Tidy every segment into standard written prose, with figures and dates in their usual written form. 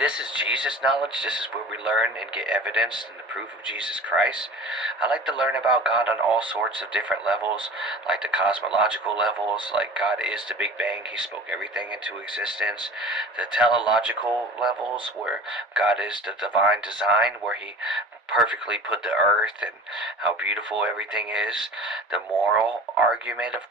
This is Jesus knowledge. This is where we learn and get evidence and the proof of Jesus Christ. I like to learn about God on all sorts of different levels, like the cosmological levels, like God is the Big Bang, He spoke everything into existence. The teleological levels, where God is the divine design, where He perfectly put the earth and how beautiful everything is. The moral argument, of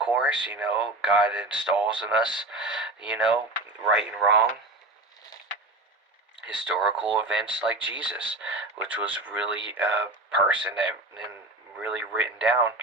course, God installs in us, right and wrong. Historical events like Jesus, which was really a person that and really written down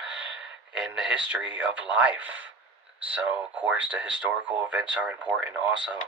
in the history of life. So, of course, the historical events are important also.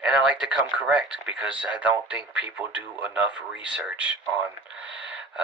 And I like to come correct because I don't think people do enough research on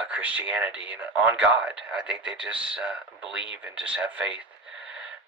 Christianity and on God. I think they just believe and just have faith.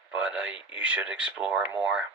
But you should explore more.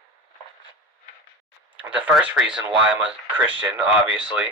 The first reason why I'm a Christian, obviously,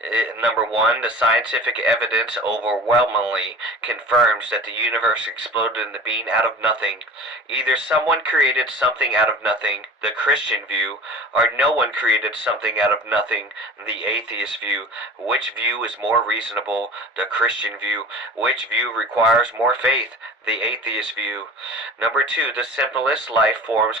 number one, the scientific evidence overwhelmingly confirms that the universe exploded into being out of nothing. Either someone created something out of nothing, the Christian view, or no one created something out of nothing, the atheist view. Which view is more reasonable? The Christian view. Which view requires more faith? The atheist view. Number two, the simplest life forms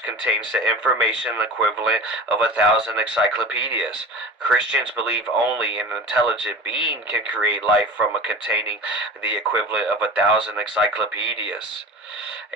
contains the information equivalent of 1,000 encyclopedias. Christians believe only an intelligent being can create life from containing the equivalent of 1,000 encyclopedias.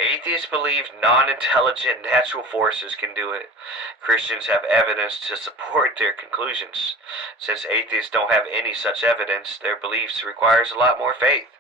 Atheists believe non-intelligent natural forces can do it. Christians have evidence to support their conclusions. Since atheists don't have any such evidence, their beliefs requires a lot more faith.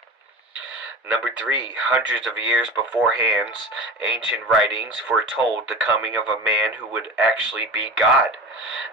Number three, hundreds of years beforehand, ancient writings foretold the coming of a man who would actually be God.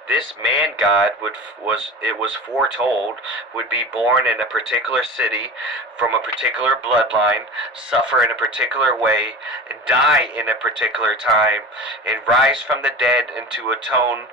This man God was foretold would be born in a particular city, from a particular bloodline, suffer in a particular way, and die in a particular time, and rise from the dead and to atone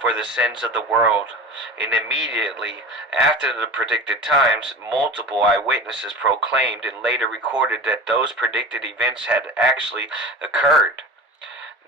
for the sins of the world. And immediately after the predicted times, multiple eyewitnesses proclaimed and later recorded that those predicted events had actually occurred.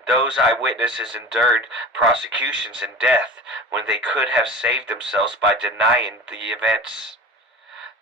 Those eyewitnesses endured prosecutions and death when they could have saved themselves by denying the events.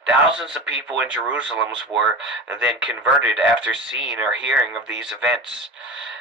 Thousands of people in Jerusalem were then converted after seeing or hearing of these events.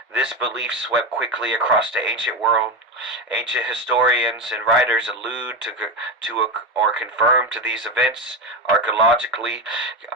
This belief swept quickly across the ancient world. Ancient historians and writers allude to or confirm to these events. Archaeologically,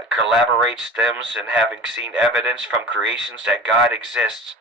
collaborate stems in having seen evidence from creations that God exists.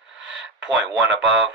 Point 1 above.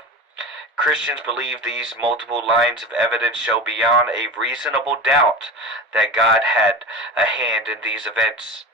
Christians believe these multiple lines of evidence show beyond a reasonable doubt that God had a hand in these events.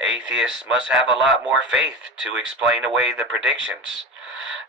Atheists must have a lot more faith to explain away the predictions.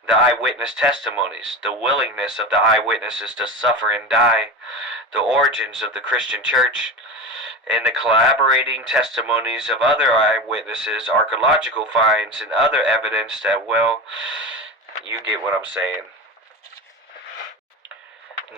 The eyewitness testimonies, the willingness of the eyewitnesses to suffer and die, the origins of the Christian church, and the collaborating testimonies of other eyewitnesses, archaeological finds, and other evidence that, well, you get what I'm saying.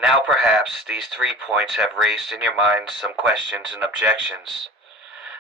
Now perhaps these 3 points have raised in your mind some questions and objections.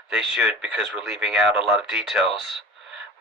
They should, because we're leaving out a lot of details.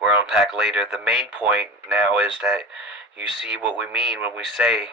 We'll unpack later. The main point now is that you see what we mean when we say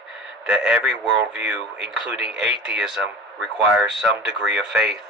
that every worldview, including atheism, requires some degree of faith.